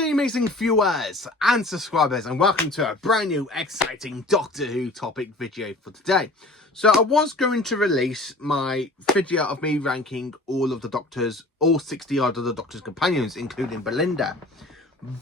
day, amazing viewers and subscribers, and welcome to a brand new exciting Doctor Who topic video for today. So I was going to release my video of me ranking all of the Doctors, all 60 odd of the Doctor's companions, including Belinda.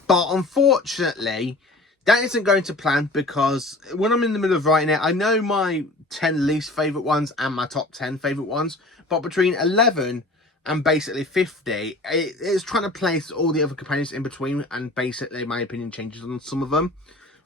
But unfortunately, that isn't going to plan because when I'm in the middle of writing it, I know my 10 least favourite ones and my top 10 favourite ones, but between 11 and basically 50, it's trying to place all the other companions in between, and basically my opinion changes on some of them.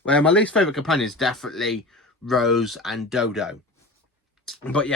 Where my least favourite companion is definitely Rose and Dodo. But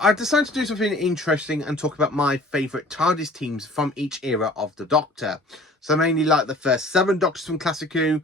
I decided to do something interesting and talk about my favourite TARDIS teams from each era of the Doctor. So mainly like the first 7 Doctors from Classic Who,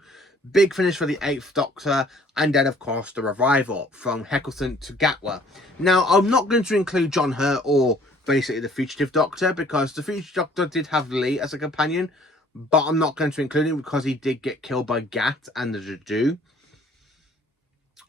big finish for the 8th Doctor, and then of course the revival from Eccleston to Gatwa. Now I'm not going to include John Hurt or basically the Fugitive Doctor, because the Fugitive Doctor did have Lee as a companion, but I'm not going to include him because he did get killed by Gat and the Juju.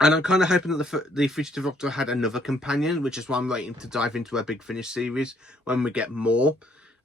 And I'm kind of hoping that the Fugitive Doctor had another companion, which is why I'm waiting to dive into a Big Finish series when we get more.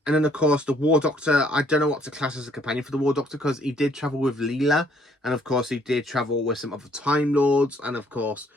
And then, of course, the War Doctor, I don't know what to class as a companion for the War Doctor, because he did travel with Leela, and of course he did travel with some other Time Lords, and of course,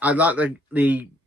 I like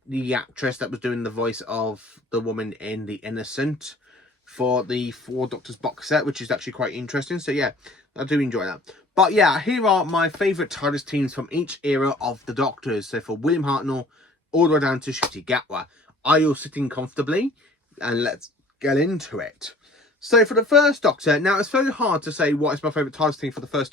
the actress that was doing the voice of the woman in The Innocent for the 4 Doctors box set, which is actually quite interesting. So yeah, I do enjoy that. But yeah, here are my favourite TARDIS teams from each era of the Doctors. So for William Hartnell, all the way down to Ncuti Gatwa. Are you sitting comfortably? And let's get into it. So for the first Doctor, now it's very hard to say what is my favourite TARDIS team for the first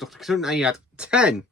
Doctor, because he had 10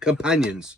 companions.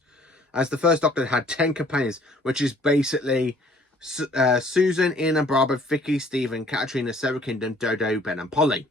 As the first Doctor had 10 companions, which is basically Susan, Ian and Barbara, Vicky, Stephen, Katrina, Sarah Kingdom, Dodo, Ben and Polly.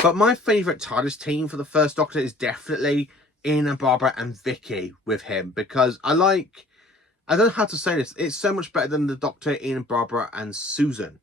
But my favourite TARDIS team for the first Doctor is definitely Ian and Barbara and Vicky with him, because I don't know how to say this, it's so much better than the Doctor, Ian, Barbara and Susan.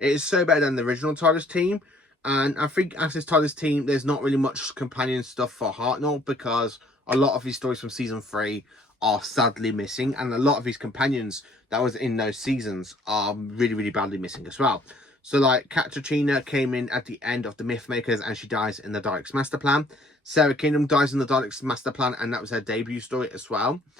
It is so better than the original TARDIS team. And I think as this TARDIS team, there's not really much companion stuff for Hartnell, because a lot of his stories from season 3 are sadly missing, and a lot of his companions that was in those seasons are really, really badly missing as well. So like Katrina came in at the end of the Mythmakers, and she dies in the Daleks Master Plan. Sarah Kingdom dies in the Daleks Master Plan, and that was her debut story as well.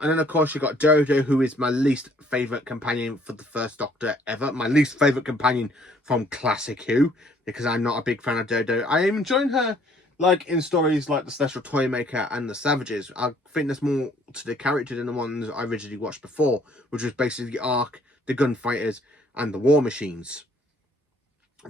And then of course you got Dodo, who is my least favourite companion for the first Doctor ever. My least favourite companion from Classic Who, because I'm not a big fan of Dodo. I am enjoying her like in stories like the Celestial Toymaker and the Savages. I think there's more to the character than the ones I originally watched before, which was basically the Ark, the Gunfighters and the War Machines.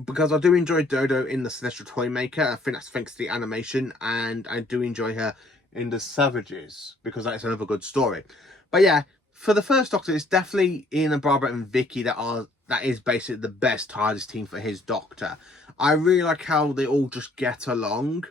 Because I do enjoy Dodo in the Celestial Toymaker. I think that's thanks to the animation, and I do enjoy her in the Savages because that's another good story. But yeah, for the first Doctor, it's definitely Ian and Barbara and Vicky that is basically the best TARDIS team for his Doctor. I really like how they all just get along,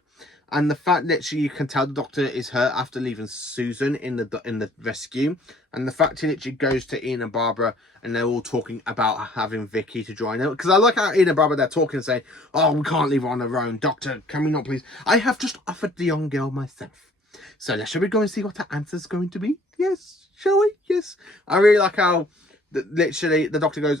and the fact that you can tell the Doctor is hurt after leaving Susan in the rescue, and the fact he literally goes to Ian and Barbara and they're all talking about having Vicky to join her. Because I like how Ian and Barbara, they're talking and saying, "Oh, we can't leave her on her own. Doctor, can we not please? I have just offered the young girl myself. So shall we go and see what her answer's going to be? Yes, shall we? Yes." I really like how literally the Doctor goes,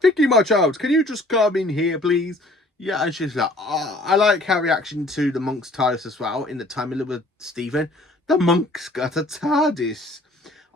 "Vicky, my child, can you just come in here, please?" Yeah, and she's like, oh. I like her reaction to the monk's TARDIS as well in the time with Stephen. The monk's got a TARDIS.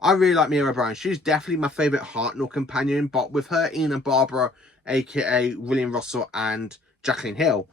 I really like Mira Brown. She's definitely my favourite Hartnell companion, but with her, Ian and Barbara, aka William Russell and Jacqueline Hill,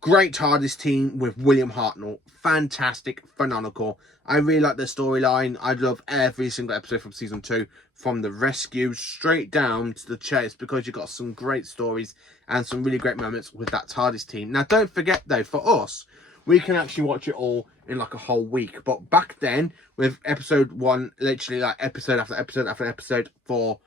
great TARDIS team with William Hartnell. Fantastic, phenomenal. I really like the storyline. I love every single episode from season 2, from the rescue straight down to the chase, because you've got some great stories and some really great moments with that TARDIS team. Now, don't forget though, for us, we can actually watch it all in like a whole week. But back then, with episode 1, literally like episode after episode after episode for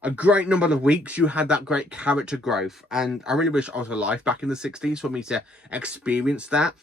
a great number of weeks, you had that great character growth. And I really wish I was alive back in the 60s for me to experience that.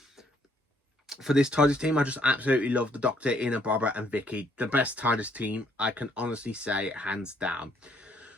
For this TARDIS team, I just absolutely love the Doctor, Ian and Barbara and Vicky. The best TARDIS team, I can honestly say, hands down.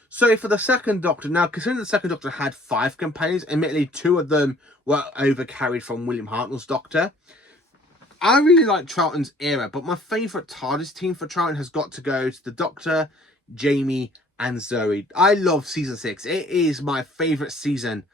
So for the second Doctor, now considering the second Doctor had 5 companions, admittedly 2 of them were overcarried from William Hartnell's Doctor. I really like Charlton's era, but my favourite TARDIS team for Charlton has got to go to the Doctor, Jamie and Zoe. I love season 6. It is my favourite season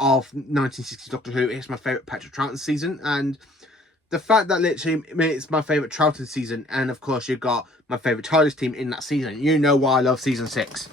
of 1960s Doctor Who. It's my favourite Patrick Troughton season, and the fact that literally it's my favourite Troughton season, and of course you've got my favourite TARDIS team in that season. You know why I love season 6.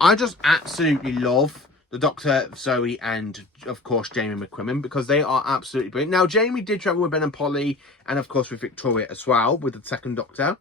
I just absolutely love the Doctor, Zoe, and of course Jamie McQuillan, because they are absolutely brilliant. Now, Jamie did travel with Ben and Polly, and of course with Victoria as well, with the second Doctor.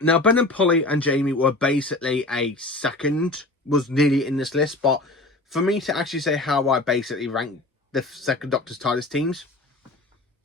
Now, Ben and Polly and Jamie were basically a second, was nearly in this list, but for me to actually say how I basically rank the second Doctor's TARDIS teams,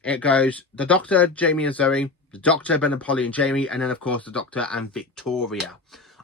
it goes the Doctor, Jamie and Zoe, the Doctor, Ben and Polly and Jamie, and then of course the Doctor and Victoria.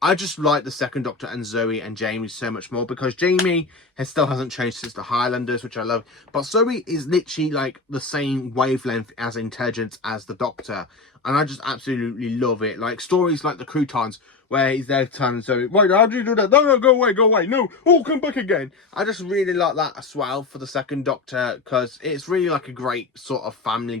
I just like the second Doctor and Zoe and Jamie so much more, because Jamie still hasn't changed since the Highlanders, which I love. But Zoe is literally like the same wavelength as intelligence as the Doctor. And I just absolutely love it. Like stories like the Croutons, where he's there telling Zoe, wait, how do you do that? No, go away, no, oh, come back again. I just really like that as well for the second Doctor, because it's really like a great sort of family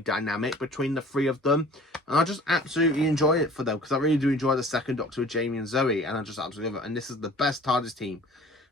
dynamic between the three of them. And I just absolutely enjoy it for them, because I really do enjoy the second Doctor with Jamie and Zoe, and I just absolutely love it. And this is the best TARDIS team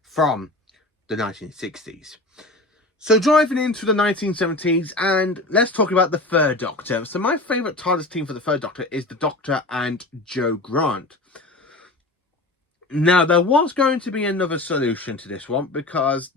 from the 1960s. So driving into the 1970s, and let's talk about the third Doctor. So my favourite TARDIS team for the third Doctor is the Doctor and Jo Grant. Now, there was going to be another solution to this one, because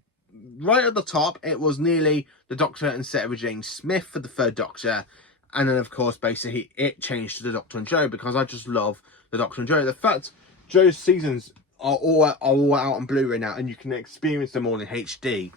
right at the top, it was nearly the Doctor and Sarah Jane Smith for the third Doctor. And then, of course, basically, it changed to the Doctor and Jo, because I just love the Doctor and Jo. The fact Jo's seasons are all out on Blu-ray now, and you can experience them all in HD.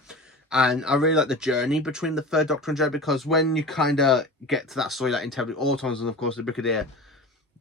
And I really like the journey between the third Doctor and Jo, because when you kind of get to that story, like in Terribly Autons, and of course, the Brigadier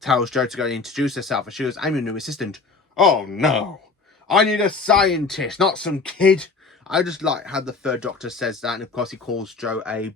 tells Jo to go and introduce herself, and she goes, I'm your new assistant. Oh, no. I need a scientist, not some kid. I just like how the third Doctor says that, and of course, he calls Jo a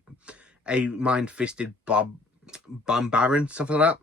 mind-fisted Baron, something like that.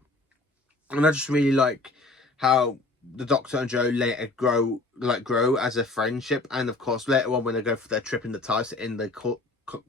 And I just really like how the Doctor and Jo later grow as a friendship, and of course later on when they go for their trip in the TARDIS in the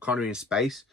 colony in space.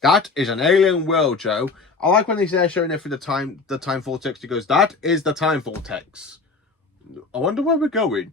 That is an alien world, Jo. I like when he's there showing it through the time vortex. He goes, that is the time vortex. I wonder where we're going.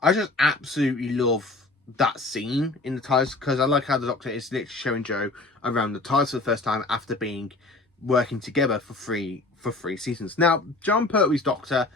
I just absolutely love that scene in the TARDIS, because I like how the Doctor is literally showing Jo around the TARDIS for the first time after working together for three seasons. Now, John Pertwee's Doctor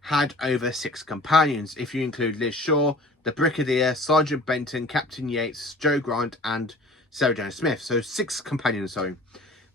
had over 6 companions, if you include Liz Shaw, the Brigadier, Sergeant Benton, Captain Yates, Jo Grant, and Sarah Jane Smith. So 6 companions, sorry.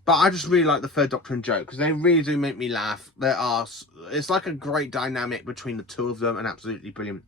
But I just really like the third Doctor and Jo, because they really do make me laugh. It's like a great dynamic between the two of them, and absolutely brilliant.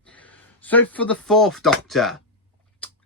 So for the fourth Doctor,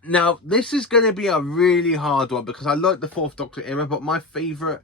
now this is going to be a really hard one, because I like the fourth Doctor era, but my favourite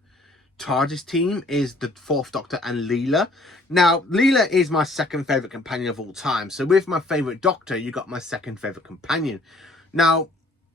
TARDIS team is the fourth Doctor and Leela. Now, Leela is my second favourite companion of all time. So with my favourite Doctor, you got my second favourite companion. Now,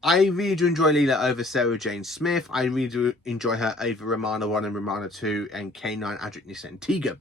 I really do enjoy Leela over Sarah Jane Smith. I really do enjoy her over Romana 1 and Romana 2 and K9, Adric, Nyssa and Tegan.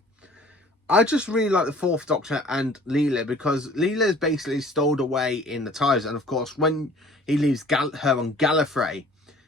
I just really like the fourth Doctor and Leela, because Leela is basically stowed away in the TARDIS. And of course, when he leaves her on Gallifrey,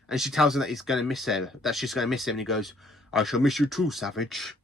and she tells him that she's going to miss him, and he goes, I shall miss you too, Savage.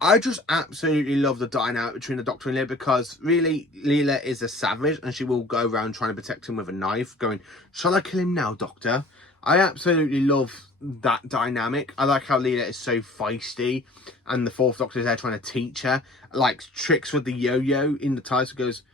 I just absolutely love the dynamic between the Doctor and Leela, because really, Leela is a savage, and she will go around trying to protect him with a knife, going, shall I kill him now, Doctor? I absolutely love that dynamic. I like how Leela is so feisty, and the fourth Doctor is there trying to teach her, like, tricks with the yo-yo in the TARDIS. Goes,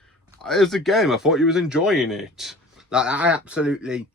it's a game, I thought you was enjoying it. Like, I absolutely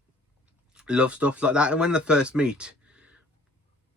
love stuff like that. And when they first meet,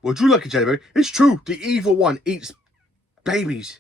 would you like a jelly baby? It's true, the evil one eats babies.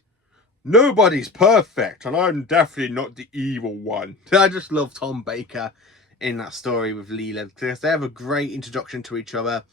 Nobody's perfect, and I'm definitely not the evil one. I just love Tom Baker in that story with Leela, because they have a great introduction to each other.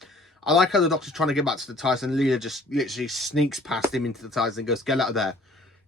I like how the Doctor's trying to get back to the TARDIS, and Leela just literally sneaks past him into the TARDIS and goes, get out of there.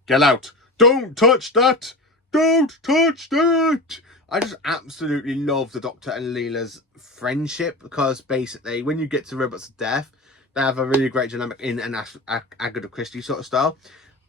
Get out. Don't touch that. Don't touch that. I just absolutely love the Doctor and Leela's friendship, because basically when you get to Robots of Death, they have a really great dynamic in an Agatha Christie sort of style.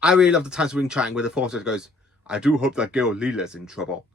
I really love the Times Wing chatting where the fourth Doctor goes, I do hope that girl Leela's in trouble.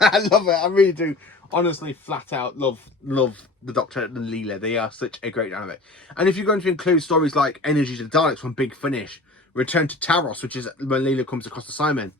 I love it. I really do. Honestly, flat out love the Doctor and Leela. They are such a great dynamic. And if you're going to include stories like Energy to the Daleks from Big Finish, Return to Taros, which is when Leela comes across the Simon,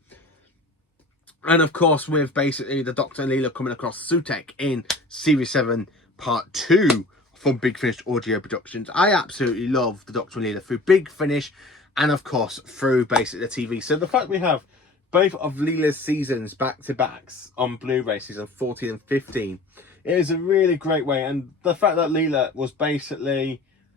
And of course, with basically the Doctor and Leela coming across Sutek in Series 7 Part 2 from Big Finish Audio Productions. I absolutely love the Doctor and Leela through Big Finish and of course through basically the TV. So the fact we have both of Leela's seasons back-to-backs on Blu-ray, season 14 and 15, it is a really great way. And the fact that Leela was basically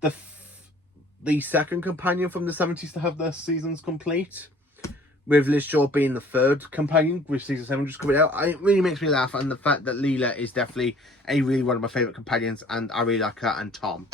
the second companion from the 70s to have their seasons complete, with Liz Shaw being the third companion with season 7 just coming out, it really makes me laugh. And the fact that Leela is definitely really one of my favourite companions, and I really like her and Tom.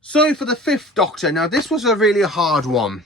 So for the 5th Doctor, now this was a really hard one,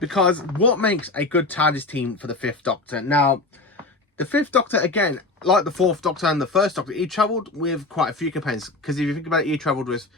because what makes a good TARDIS team for the 5th Doctor? Now, the 5th Doctor, again, like the 4th Doctor and the 1st Doctor, he travelled with quite a few companions, because if you think about it, he travelled with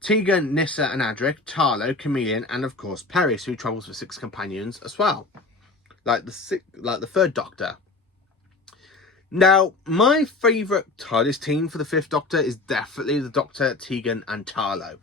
Tegan, Nyssa and Adric, Tarlo, Chameleon, and of course Perry, who travels with 6 companions as well, like the 3rd Doctor. Now, my favourite TARDIS team for the 5th Doctor is definitely the Doctor, Tegan, and Tarlo.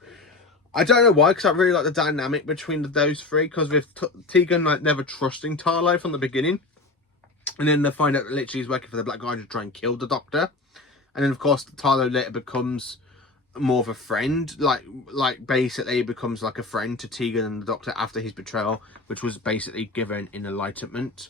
I don't know why, because I really like the dynamic between those three. Because with Tegan like never trusting Tarlo from the beginning, and then they find out that literally he's working for the Black Guardian to try and kill the Doctor, and then of course Tarlo later becomes more of a friend, like basically becomes like a friend to Tegan and the Doctor after his betrayal, which was basically given in Enlightenment.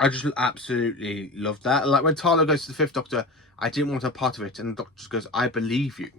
I just absolutely love that. Like when Tarlo goes to the 5th Doctor, I didn't want a part of it, and the Doctor just goes, I believe you.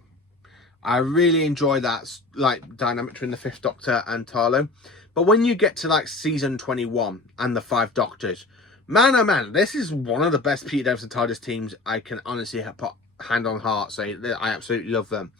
I really enjoy that like dynamic between the 5th Doctor and Tarlo. But when you get to like season 21 and the 5 Doctors, man oh man, this is one of the best Peter Davison TARDIS teams I can honestly put hand on heart say that I absolutely love them,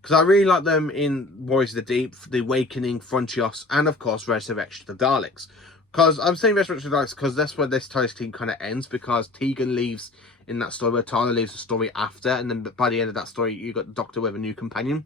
because I really like them in Warriors of the Deep, The Awakening, Frontios, and of course Resurrection of the Daleks. Because I'm saying Resurrection of the Daleks because that's where this TARDIS team kind of ends, because Tegan leaves in that story, where Tarlo leaves the story after, and then by the end of that story you got the Doctor with a new companion.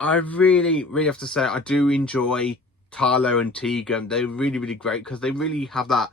I really have to say I do enjoy Tarlo and Tegan. They're really great, because they really have that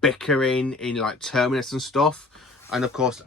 bickering in like Terminus and stuff. And of course,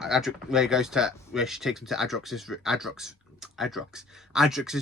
where she takes him to Adrox's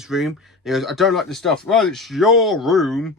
room. He goes, I don't like this stuff. Well, it's your room.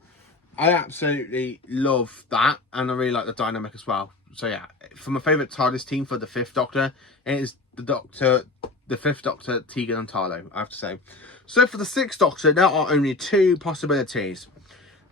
I absolutely love that, and I really like the dynamic as well. So yeah, for my favourite TARDIS team for the 5th Doctor, it is the 5th Doctor, Tegan and Tarlo, I have to say. So for the 6th Doctor, there are only 2 possibilities,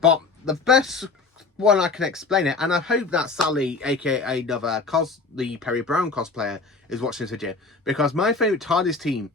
but the best one I can explain it, and I hope that Sally, aka the Perry Brown cosplayer, is watching this video, because my favourite TARDIS team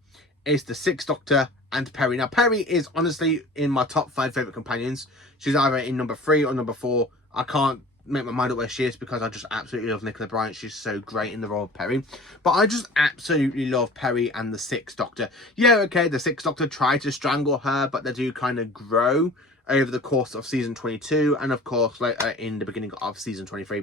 is the 6th Doctor and Perry. Now, Perry is honestly in my top 5 favourite companions. She's either in number 3 or number 4. I can't make my mind up where she is, because I just absolutely love Nicola Bryant. She's so great in the role of Perry. But I just absolutely love Perry and the 6th Doctor. Yeah, okay, the 6th Doctor tried to strangle her, but they do kind of grow over the course of season 22, and of course later in the beginning of season 23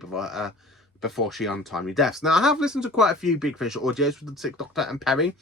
before she untimely deaths. Now, I have listened to quite a few Big Finish audios with the 6th Doctor and Perry,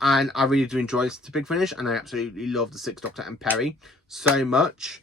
and I really do enjoy listening to Big Finish, and I absolutely love the 6th Doctor and Perry so much.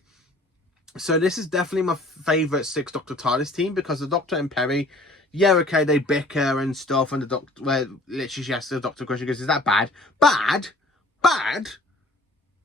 So this is definitely my favourite 6th Doctor TARDIS team, because the Doctor and Perry, yeah, okay, they bicker and stuff, and the Doctor, where literally she asks the Doctor a question, goes, is that bad? Bad? Bad?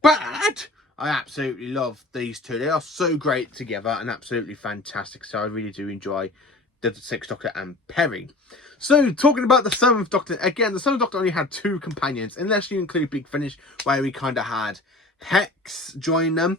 Bad? I absolutely love these two. They are so great together and absolutely fantastic. So I really do enjoy the 6th Doctor and Perry. So talking about the 7th Doctor, again, the 7th Doctor only had 2 companions, unless you include Big Finish, where we kind of had Hex join them.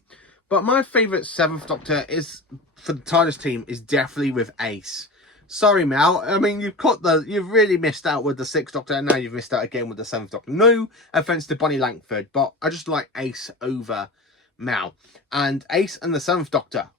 But my favourite 7th Doctor is, for the TARDIS team, is definitely with Ace. Sorry, Mal. I mean, you've really missed out with the 6th Doctor, and now you've missed out again with the 7th Doctor. No offence to Bonnie Langford, but I just like Ace over Mal. And Ace and the 7th Doctor,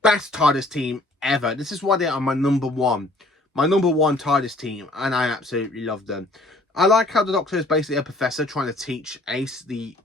best TARDIS team ever. This is why they are my number one TARDIS team, and I absolutely love them. I like how the Doctor is basically a professor trying to teach Ace the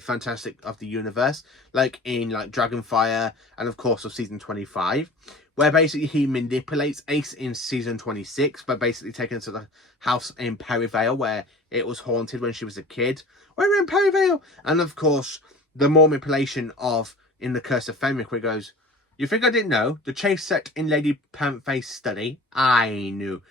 fantastic of the universe, like in like Dragonfire, and of course of season 25, where basically he manipulates Ace in season 26 by basically taking her to the house in Perivale, where it was haunted when she was a kid. We're in Perivale, and of course the more manipulation of in the Curse of Fenric, where it goes, you think I didn't know? The chase set in Lady Pantface's study? I knew.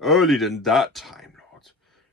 Earlier than that time, Lord.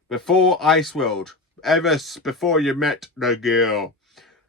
Before Iceworld. Ever before you met the girl.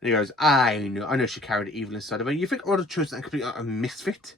And he goes, I know she carried evil inside of her. You think I would have chosen that complete a misfit?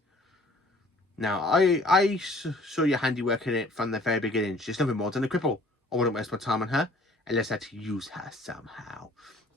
Now, I saw your handiwork in it from the very beginning. She's nothing more than a cripple. I wouldn't waste my time on her unless I had to use her somehow.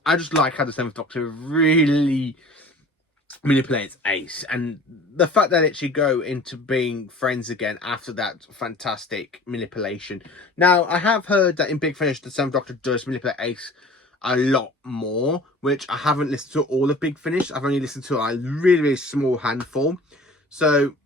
I just like how the 7th Doctor really manipulates Ace, and the fact that it should go into being friends again after that fantastic manipulation. Now, I have heard that in Big Finish, the 7th Doctor does manipulate Ace a lot more, which I haven't listened to all of Big Finish. I've only listened to a really, really small handful. So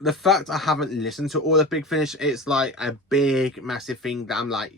the fact I haven't listened to all of Big Finish, it's like a big, massive thing that I'm like,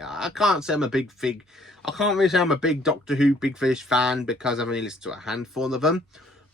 I can't say I'm a big thing. I can't really say I'm a big Doctor Who Big Finish fan because I've only listened to a handful of them.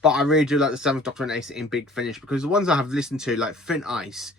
But I really do like the 7th Doctor and Ace in Big Finish, because the ones I have listened to, like Thin Ice,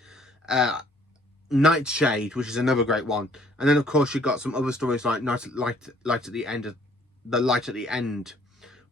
Nightshade, which is another great one. And then, of course, you've got some other stories like Light at the End,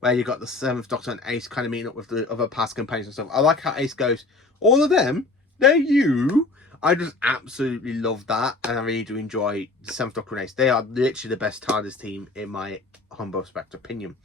where you got the 7th Doctor and Ace kind of meeting up with the other past companions and stuff. I like how Ace goes, all of them, they're you. I just absolutely love that, and I really do enjoy the 7th Doctor and Ace. They are literally the best TARDIS team, in my humble respect opinion.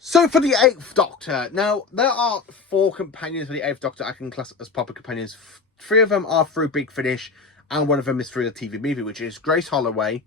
So for the 8th Doctor, now there are 4 companions for the 8th Doctor I can class as proper companions. 3 of them are through Big Finish, and 1 of them is through the TV movie, which is Grace Holloway,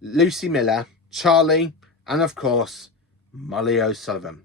Lucy Miller, Charlie, and of course, Molly O'Sullivan.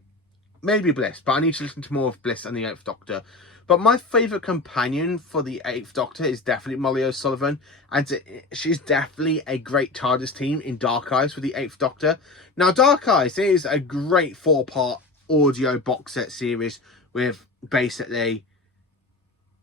Maybe Bliss, but I need to listen to more of Bliss and the 8th Doctor. But my favourite companion for the 8th Doctor is definitely Molly O'Sullivan. And she's definitely a great TARDIS team in Dark Eyes for the 8th Doctor. Now, Dark Eyes is a great 4-part audio box set series with basically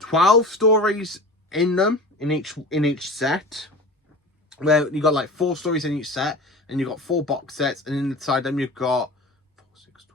12 stories in them, in each set. Where you got like 4 stories in each set, and you've got 4 box sets, and inside them you've got 4, 6,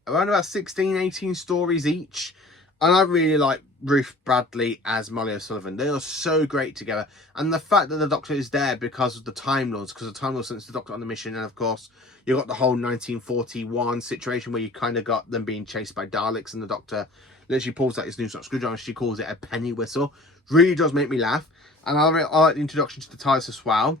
12, around about 16, 18 stories each. And I really like Ruth Bradley as Molly O'Sullivan. They are so great together. And the fact that the Doctor is there because of the Time Lords, because the Time Lords sent the Doctor on the mission. And of course, you got the whole 1941 situation where you kind of got them being chased by Daleks, and the Doctor literally pulls out his new screwdriver, and she calls it a penny whistle. Really does make me laugh. And I like the introduction to the TARDIS as well,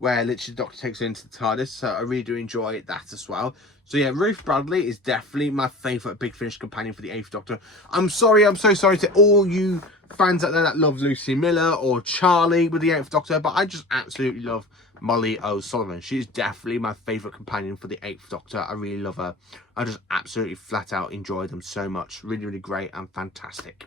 where literally the Doctor takes her into the TARDIS. So I really do enjoy that as well. So yeah, Ruth Bradley is definitely my favourite Big Finish companion for the 8th Doctor. I'm so sorry to all you fans out there that love Lucy Miller or Charlie with the 8th Doctor, but I just absolutely love Molly O'Sullivan. She's definitely my favourite companion for the 8th Doctor. I really love her. I just absolutely flat out enjoy them so much. Really, really great and fantastic.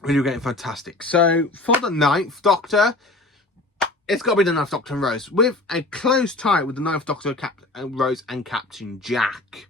Really getting fantastic. So for the 9th Doctor, it's got to be the 9th Doctor and Rose, with a close tie with the 9th Doctor, Rose and Captain Jack.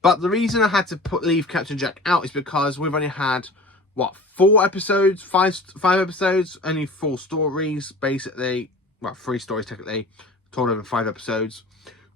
But the reason I had to leave Captain Jack out is because we've only had, what, 4 episodes? 5 episodes? Only 4 stories, basically. Well, 3 stories, technically. Told over 5 episodes.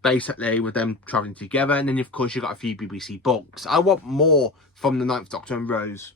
Basically, with them travelling together. And then, of course, you've got a few BBC books. I want more from the 9th Doctor and Rose.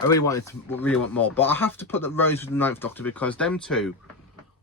I really want more. But I have to put the Rose with the 9th Doctor because them two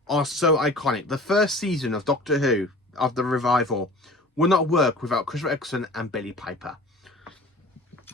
are so iconic. The first season of Doctor Who, of the revival, would not work without Christopher Eccleston and Billie Piper.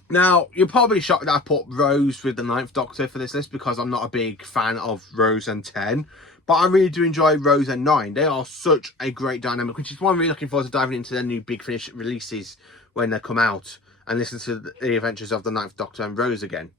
Now, you're probably shocked that I put Rose with the 9th Doctor for this list because I'm not a big fan of Rose and 10. But I really do enjoy Rose and 9. They are such a great dynamic, which is why I'm really looking forward to diving into their new Big Finish releases when they come out and listen to the adventures of the 9th Doctor and Rose again.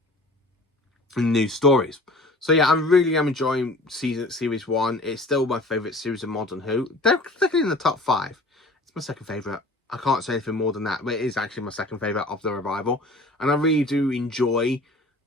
And new stories. So yeah, I really am enjoying series 1. It's still my favourite series of Modern Who. They're definitely in the top 5. It's my second favourite. I can't say anything more than that, but it is actually my second favourite of the revival. And I really do enjoy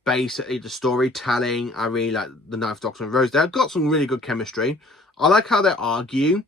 basically the storytelling. I really like the 9th Doctor and Rose. They've got some really good chemistry. I like how they argue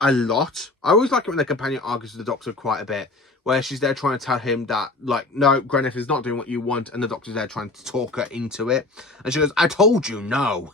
a lot. I always like it when the companion argues with the Doctor quite a bit, where she's there trying to tell him that, like, no, Gwyneth is not doing what you want, and the Doctor's there trying to talk her into it. And she goes, I told you no.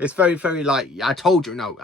It's very, very like, I told you no.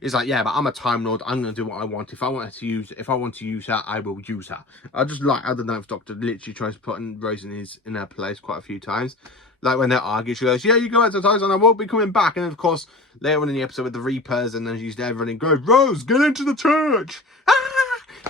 It's like, yeah, but I'm a Time Lord. I'm going to do what I want. If I want to use her, I will use her. I just like how the 9th Doctor literally tries to put Rose in her place quite a few times. Like when they're arguing, she goes, yeah, you go out to the TARDIS and I won't be coming back. And of course, later on in the episode with the Reapers, and then she's there running, go, Rose, get into the church. Ah!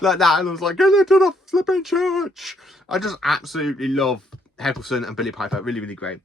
Like that. And I was like, get into the flipping church. I just absolutely love Eccleston and Billie Piper. Really, really great.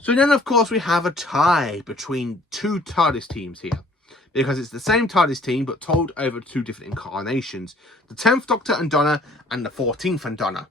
So then, of course, we have a tie between 2 TARDIS teams here, because it's the same TARDIS team, but told over 2 different incarnations. The 10th Doctor and Donna, and the 14th and Donna.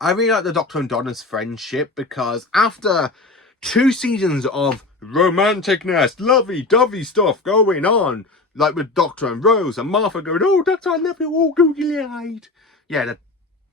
I really like the Doctor and Donna's friendship, because after 2 seasons of romanticness, lovey-dovey stuff going on, like with Doctor and Rose and Martha going, oh, Doctor, I love you, all googly-eyed. Yeah, the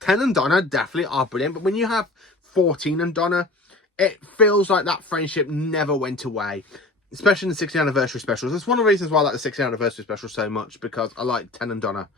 10 and Donna definitely are brilliant, but when you have 14 and Donna, it feels like that friendship never went away, especially in the 60th anniversary specials. That's one of the reasons why I like the 60th anniversary special so much, because I like 10 and Donna.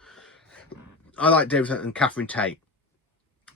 I like David and Catherine Tate.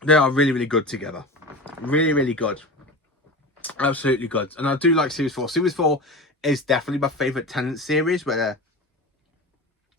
They are really, really good together. Really, really good. Absolutely good. And I do like Series 4. Series 4 is definitely my favourite Tennant series, where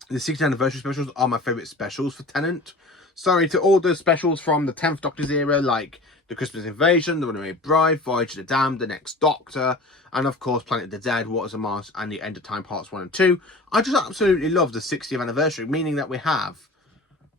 the 60th anniversary specials are my favourite specials for Tennant. Sorry to all the specials from the 10th Doctor's era, like The Christmas Invasion, The Runaway Bride, Voyage of the Damned, The Next Doctor, and of course Planet of the Dead, Waters of Mars, and The End of Time Parts 1 and 2. I just absolutely love the 60th anniversary, meaning that we have,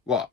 what,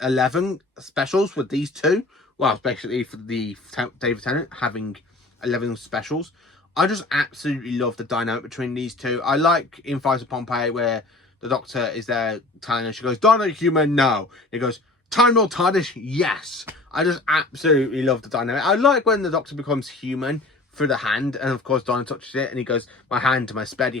11 specials with these two? Well, basically for the David Tennant having 11 specials. I just absolutely love the dynamic between these two. I like in Fires of Pompeii, where the Doctor is there telling her, she goes, Donna, human, no. He goes, Time Lord TARDIS, yes. I just absolutely love the dynamic. I like when the Doctor becomes human through the hand, and of course Donna touches it, and he goes, my hand to my speddy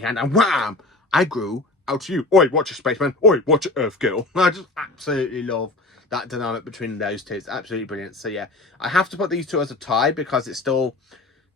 hand, and wham! I grew out to you. Oi, watch it, spaceman. Oi, watch it, Earth girl. I just absolutely love that dynamic between those two. It's absolutely brilliant. So yeah, I have to put these two as a tie, because it's still,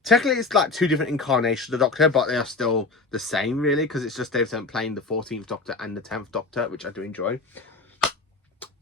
technically it's like 2 different incarnations of the Doctor, but they are still the same, really, because it's just David Tennant playing the 14th Doctor and the 10th Doctor, which I do enjoy.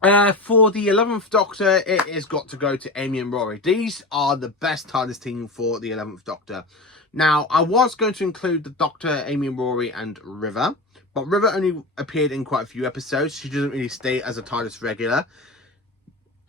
For the 11th Doctor, it has got to go to Amy and Rory. These are the best TARDIS team for the 11th Doctor. Now, I was going to include the Doctor, Amy and Rory, and River, but River only appeared in quite a few episodes. She doesn't really stay as a TARDIS regular.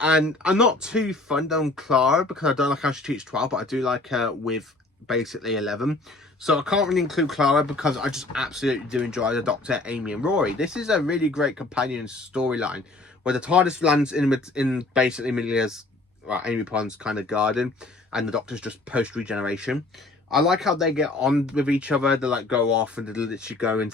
And I'm not too fond on Clara, because I don't like how she treats 12, but I do like her with basically 11. So I can't really include Clara, because I just absolutely do enjoy the Doctor, Amy and Rory. This is a really great companion storyline, where the TARDIS lands in basically Amelia's, well, Amy Pond's kind of garden, and the Doctor's just post-regeneration. I like how they get on with each other. They like go off and they literally go and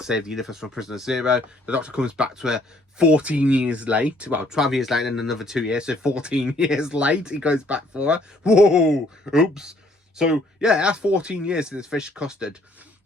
save the universe from Prisoner Zero. The Doctor comes back to her 14 years late. Well, 12 years late and another 2 years. So 14 years late, he goes back for her. Whoa! Oops. So, yeah, that's 14 years since Fish Custard.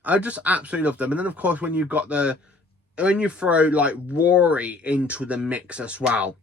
I just absolutely love them. And then, of course, when you throw, like, Rory into the mix as well,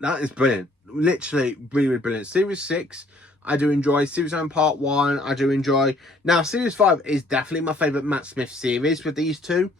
that is brilliant. Literally, really, really brilliant. Series 6, I do enjoy. Series 7 Part 1, I do enjoy. Now, Series 5 is definitely my favourite Matt Smith series with these two.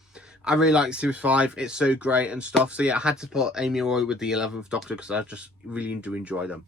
I really like Series 5. It's so great and stuff. So, yeah, I had to put Amy and Rory with the 11th Doctor, because I just really do enjoy them.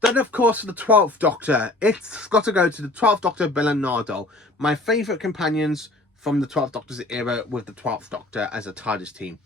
Then, of course, for the 12th Doctor, it's got to go to the 12th Doctor, Bill and Nardole. My favourite companions from the 12th Doctor's era with the 12th Doctor as a TARDIS team.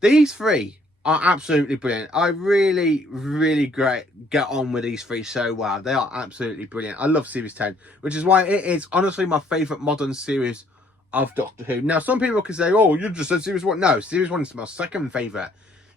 These three are absolutely brilliant. I really, really get on with these three so well. They are absolutely brilliant. I love Series 10, which is why it is honestly my favourite modern series of Doctor Who. Now, some people can say, oh, you just said Series 1. No, Series 1 is my second favourite.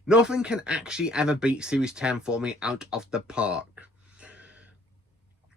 Nothing can actually ever beat Series 10 for me out of the park,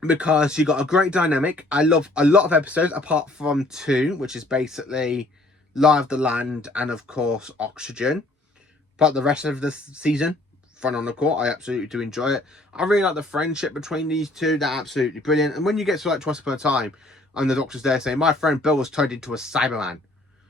because you got a great dynamic. I love a lot of episodes apart from 2, which is basically Lie of the Land and of course Oxygen. But the rest of the season, Front on the Court, I absolutely do enjoy it. I really like the friendship between these two. They're absolutely brilliant. And when you get to like Twice Upon a Time, and the Doctor's there saying, my friend Bill was turned into a Cyberman.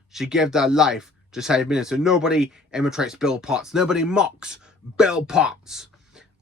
She gave their life to save millions. So nobody imitates Bill Potts. Nobody mocks Bill Potts.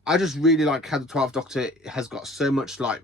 I just really like how the 12th Doctor has got so much like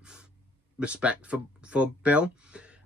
respect for Bill,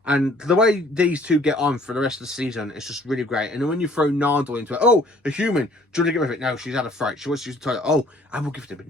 and the way these two get on for the rest of the season is just really great. And then when you throw Nardole into it, oh, a human, do you want to get rid of it? No, she's had a fright. She wants to use the toilet. Oh, I will give it a bit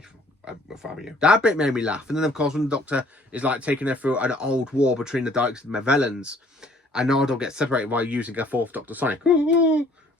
if I were you. That bit made me laugh. And then of course when the Doctor is like taking her through an old war between the Dykes and the Mavellans, and Nardole gets separated by using a 4th Doctor Sonic.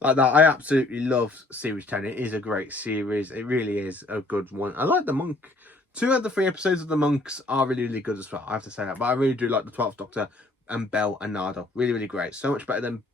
Like that. I absolutely love Series 10. It is a great series. It really is a good one. I like the Monk. 2 of the 3 episodes of the Monks are really, really good as well. I have to say that. But I really do like the 12th Doctor and Bell and Nardole. Really, really great. So much better than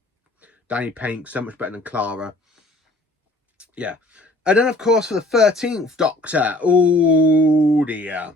Danny Pink. So much better than Clara. Yeah. And then, of course, for the 13th Doctor. Oh, dear.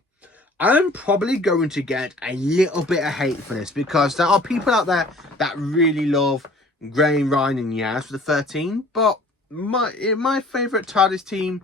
I'm probably going to get a little bit of hate for this, because there are people out there that really love Graham, Ryan and Yaz for the 13, but my favourite TARDIS team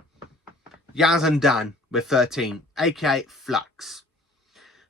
Yaz and Dan with 13, aka Flux.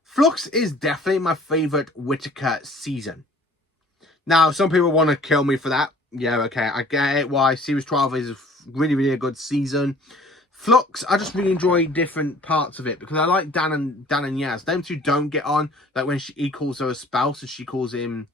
Flux is definitely my favourite Whittaker season. Now, some people want to kill me for that. Yeah, okay, I get it. Why Series 12 is really a good season. Flux, I just really enjoy different parts of it because I like Dan and Yaz. Them two don't get on. Like when he calls her a spouse and she calls him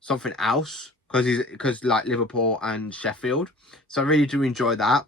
something else because like Liverpool and Sheffield. So I really do enjoy that.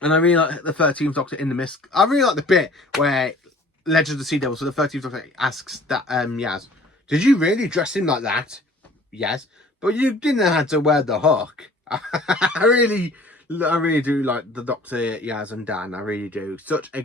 And I really like the 13th Doctor in the Mist. I really like the bit where Legend of the Sea Devil. So the 13th Doctor asks that Yaz, "Did you really dress him like that?" Yes, but you didn't have to wear the hook. I really do like the Doctor, Yaz and Dan. I really do. Such a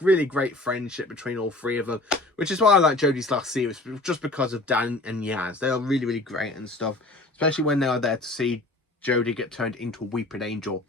really great friendship between all three of them, which is why I like Jodie's last series, just because of Dan and Yaz. They are really great and stuff, especially when they are there to see Jodie get turned into a weeping angel.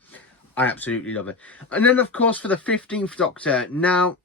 I absolutely love it. And then, of course, for the 15th Doctor, now,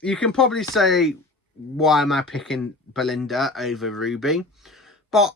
you can probably say, why am I picking Belinda over Ruby? But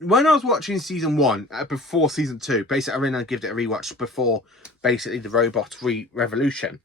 when I was watching season 1, before season 2, basically I really gave it a rewatch before, basically, the robot revolution.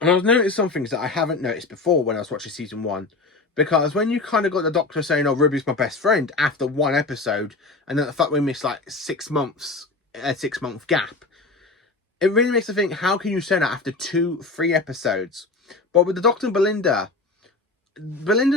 And I was noticing some things that I haven't noticed before when I was watching season 1. Because when you kind of got the Doctor saying, "Oh, Ruby's my best friend," after one episode, and then the fact we missed like 6 months, a 6-month gap, it really makes me think, how can you say that after 2-3 episodes? But with the Doctor and Belinda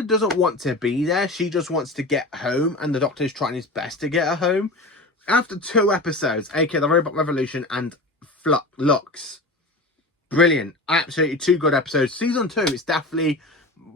doesn't want to be there. She just wants to get home, and the Doctor is trying his best to get her home. After 2 episodes, aka the Robot Revolution and Lux, brilliant. Absolutely 2 good episodes. Season 2 is definitely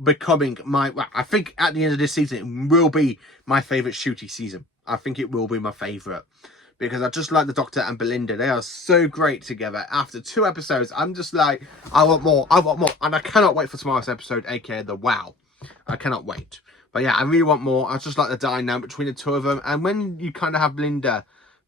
becoming I think at the end of this season, it will be my favourite Shooty season. I think it will be my favourite. Because I just like the Doctor and Belinda. They are so great together. After 2 episodes, I'm just like, I want more. And I cannot wait for tomorrow's episode, aka the Wow. I cannot wait. But yeah, I really want more. I just like the dynamic between the two of them. And when you kind of have Belinda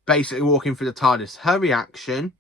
basically walking through the TARDIS, her reaction,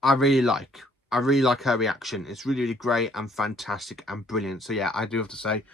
I really like. I really like her reaction. It's really great and fantastic and brilliant. So yeah, I do have to say,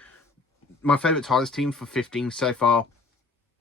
my favourite TARDIS team for 15 so far,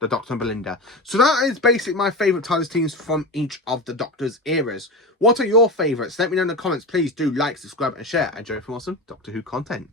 the Doctor and Belinda. So that is basically my favourite TARDIS teams from each of the Doctor's eras. What are your favourites? Let me know in the comments. Please do like, subscribe and share. And join for more awesome Doctor Who content.